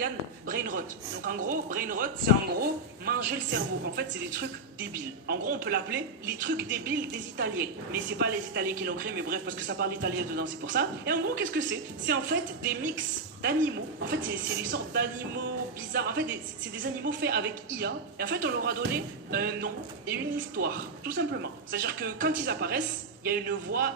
italienne, brain rot. Donc en gros, brain rot, c'est en gros manger le cerveau. En fait, c'est des trucs débiles. En gros, on peut l'appeler les trucs débiles des Italiens. Mais c'est pas les Italiens qui l'ont créé, mais bref, parce que ça parle italien dedans, c'est pour ça. Et en gros, qu'est-ce que c'est? C'est en fait des mix d'animaux. En fait, c'est des sortes d'animaux bizarres. En fait, c'est des animaux faits avec IA. Et en fait, on leur a donné un nom et une histoire, tout simplement. C'est-à-dire que quand ils apparaissent, il y a une voix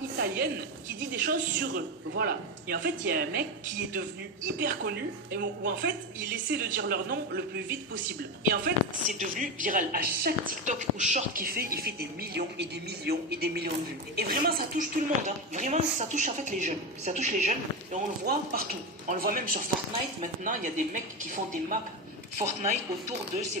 italienne qui dit des choses sur eux. Voilà. Et en fait, il y a un mec qui est devenu hyper connu, et où en fait, il essaie de dire leur nom le plus vite possible. Et en fait, c'est devenu viral. À chaque TikTok ou short qu'il fait, il fait des millions et des millions et des millions de vues. Et vraiment, ça touche tout le monde. Hein. Vraiment, ça touche en fait les jeunes. Ça touche les jeunes, et on le voit partout. On le voit même sur Fortnite. Maintenant, il y a des mecs qui font des maps Fortnite autour de ces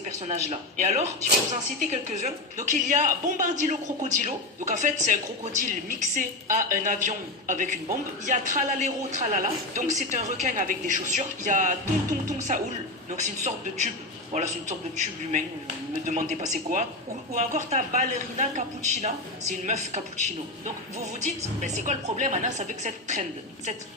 personnages-là. Et alors, je vais vous en citer quelques-uns. Donc il y a Bombardilo Crocodilo. Donc en fait, c'est un crocodile mixé à un avion avec une bombe. Il y a Tralalero Tralala. Donc c'est un requin avec des chaussures. Il y a Tung Tung Tung Saoul. Donc c'est une sorte de tube. Voilà, c'est une sorte de tube humain. Ne me demandez pas c'est quoi. Ou encore t'as Ballerina Cappuccina. C'est une meuf cappuccino. Donc vous vous dites, ben, c'est quoi le problème, Anas, avec cette trend, cette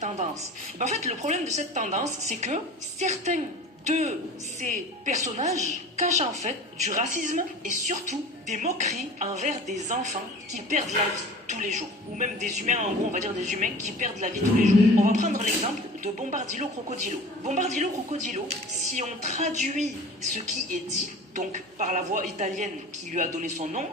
tendance? Ben, en fait, le problème de cette tendance, c'est que certains de ces personnages cachent en fait du racisme et surtout des moqueries envers des enfants qui perdent la vie tous les jours. Ou même des humains, en gros, on va dire des humains qui perdent la vie tous les jours. On va prendre l'exemple de Bombardilo Crocodilo. Bombardilo Crocodilo, si on traduit ce qui est dit, donc par la voix italienne qui lui a donné son nom,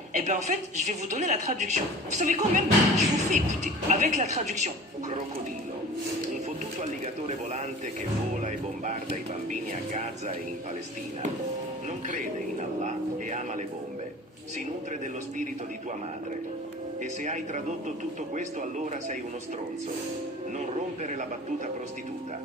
eh bien en fait, je vais vous donner la traduction. Vous savez quoi même? Je vous fais écouter avec la traduction. Crocodilo, un fottuto alligatore volante che vola e bombarda i bambini a Gaza e in Palestina. Non crede in Allah e ama le bombe. Si nutre dello spirito di tua madre. E se hai tradotto tutto questo, allora sei uno stronzo. Non rompere la battuta prostituta.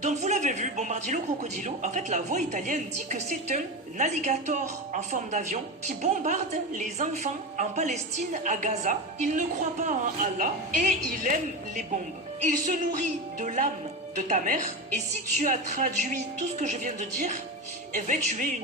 Donc vous l'avez vu, Bombardilo Crocodilo, en fait la voix italienne dit que c'est un alligator en forme d'avion qui bombarde les enfants en Palestine, à Gaza. Il ne croit pas en Allah et il aime les bombes. Il se nourrit de l'âme de ta mère, et si tu as traduit tout ce que je viens de dire, eh ben tu es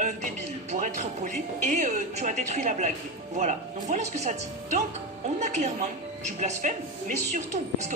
un débile, pour être poli, et tu as détruit la blague. Voilà, donc voilà ce que ça dit. Donc on a clairement du blasphème, mais surtout, parce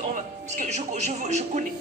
que je connais,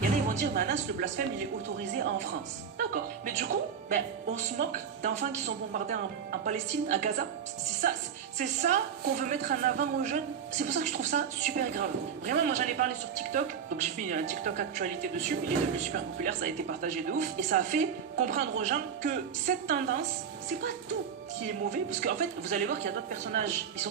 il y en a ils vont dire, Manas, le blasphème il est autorisé en France. D'accord, mais du coup, ben, on se moque d'enfants qui sont bombardés en Palestine, à Gaza. C'est ça qu'on veut mettre en avant aux jeunes. C'est pour ça que je trouve ça super grave. Vraiment, moi j'en ai parlé sur TikTok, donc j'ai fait un TikTok actualité dessus, il est devenu super populaire, ça a été partagé de ouf, et ça a fait comprendre aux gens que cette tendance, c'est pas tout qui est mauvais, parce qu'en fait, vous allez voir qu'il y a d'autres personnages, ils sont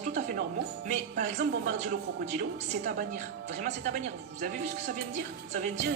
tout à fait normaux, mais par exemple, Bombardilo Crocodilo, c'est à bannir. Vraiment, c'est à bannir. Vous avez vu ce que ça vient de dire? Ça vient de dire,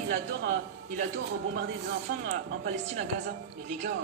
il adore bombarder des enfants en Palestine, à Gaza. Mais les gars,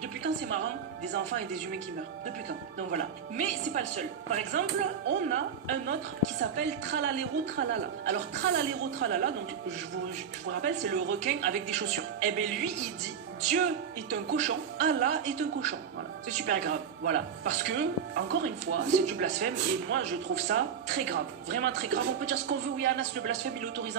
depuis quand c'est marrant, des enfants et des humains qui meurent? Depuis quand? Donc voilà. Mais c'est pas le seul. Par exemple, on a un autre qui s'appelle Tralalero Tralala. Alors, Tralalero Tralala, donc je vous rappelle, c'est le requin avec des chaussures. Eh bien, lui, il dit, Dieu est un cochon, Allah est un cochon. Voilà. C'est super grave. Voilà. Parce que, encore une fois, c'est du blasphème et moi, je trouve ça très grave. Vraiment très grave. On peut dire ce qu'on veut, oui, Anas, le blasphème, il est autorisé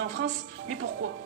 en France. Mais pourquoi?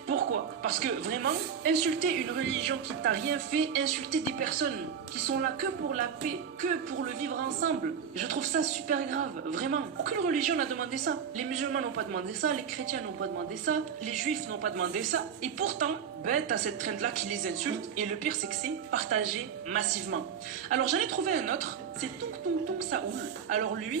Pourquoi? Parce que vraiment, insulter une religion qui t'a rien fait, insulter des personnes qui sont là que pour la paix, que pour le vivre ensemble, je trouve ça super grave. Vraiment. Aucune religion n'a demandé ça. Les musulmans n'ont pas demandé ça, les chrétiens n'ont pas demandé ça, les juifs n'ont pas demandé ça. Et pourtant, ben, t'as cette trend-là qui les insulte. Et le pire, c'est que c'est partagé massivement. Alors, j'en ai trouvé un autre. C'est Tung Tung Tung Saoul. Alors lui,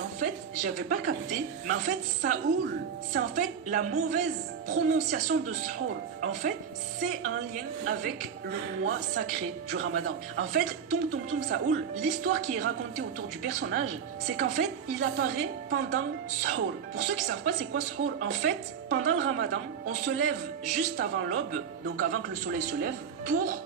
en fait, j'avais pas capté, mais en fait, Saoul, c'est en fait la mauvaise prononciation de Sahur. En fait, c'est un lien avec le mois sacré du Ramadan. En fait, Tung Tung Tung Saoul, l'histoire qui est racontée autour du personnage, c'est qu'en fait, il apparaît pendant Sahur. Pour ceux qui savent pas c'est quoi Sahur, en fait, pendant le Ramadan, on se lève juste avant l'aube, donc avant que le soleil se lève, pour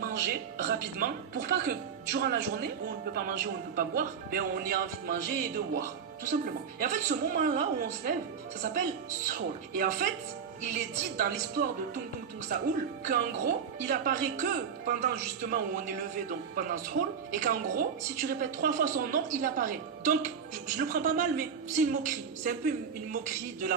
manger rapidement, pour pas que durant la journée où on ne peut pas manger, où on ne peut pas boire, mais on ait envie de manger et de boire, tout simplement. Et en fait, ce moment-là où on se lève, ça s'appelle Sahur. Et en fait, il est dit dans l'histoire de Tung Tung Tung Saoul, qu'en gros, il apparaît que pendant justement où on est levé, donc pendant ce rôle, et qu'en gros, si tu répètes 3 fois son nom, il apparaît. Donc, je le prends pas mal, mais c'est une moquerie. C'est un peu une moquerie de la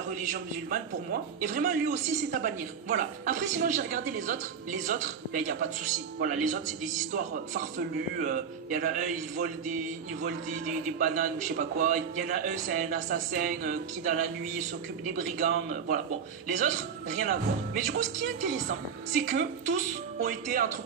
religion musulmane pour moi. Et vraiment, lui aussi, c'est à bannir. Voilà. Après, sinon, j'ai regardé les autres. Les autres, ben, il n'y a pas de souci. Voilà, les autres, c'est des histoires farfelues. Il y en a un, il vole des bananes ou je sais pas quoi. Il y en a un, c'est un assassin qui, dans la nuit, s'occupe des brigands. Voilà, bon. Les autres, rien à voir. Mais du coup, ce qui est intéressant, c'est que tous ont été entre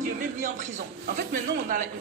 guillemets mis en prison. En fait, maintenant,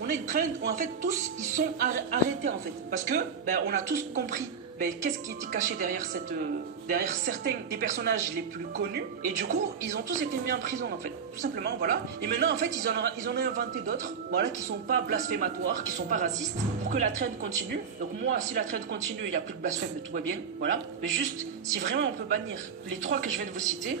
on a une trend où en fait, tous, ils sont arrêtés en fait. Parce que, ben, on a tous compris qu'est-ce qui était caché derrière certains des personnages les plus connus. Et du coup, ils ont tous été mis en prison en fait. Tout simplement, voilà. Et maintenant, en fait, ils en ont inventé d'autres, voilà, qui sont pas blasphématoires, qui sont pas racistes, pour que la trend continue. Donc moi, si la trend continue, il n'y a plus de blasphème, tout va bien, voilà. Mais juste, si vraiment on peut bannir les 3 que je viens de vous citer,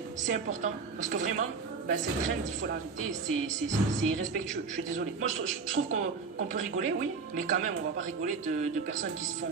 c'est important. Parce que vraiment, cette trend, il faut l'arrêter, c'est irrespectueux, je suis désolé. Moi, je trouve qu'on peut rigoler, oui, mais quand même, on va pas rigoler de personnes qui se font...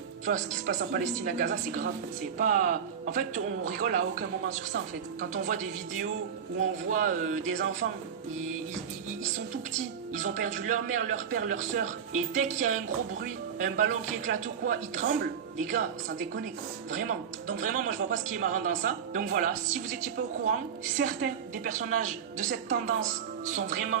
Tu vois, ce qui se passe en Palestine, à Gaza, c'est grave. C'est pas... En fait, on rigole à aucun moment sur ça, en fait. Quand on voit des vidéos où on voit des enfants, ils sont tout petits, ils ont perdu leur mère, leur père, leur sœur, et dès qu'il y a un gros bruit, un ballon qui éclate ou quoi, ils tremblent. Les gars, sans déconner, quoi. Vraiment. Donc vraiment, moi, je vois pas ce qui est marrant dans ça. Donc voilà, si vous étiez pas au courant, certains des personnages de cette tendance sont vraiment...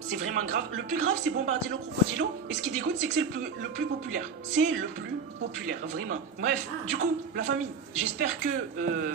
C'est vraiment grave. Le plus grave, c'est Bombardilo Crocodilo. Et ce qui dégoûte, c'est que c'est le plus populaire. C'est le plus populaire, vraiment. Bref, du coup, la famille, j'espère que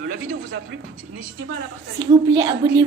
la vidéo vous a plu. N'hésitez pas à la partager. S'il vous plaît, abonnez-vous.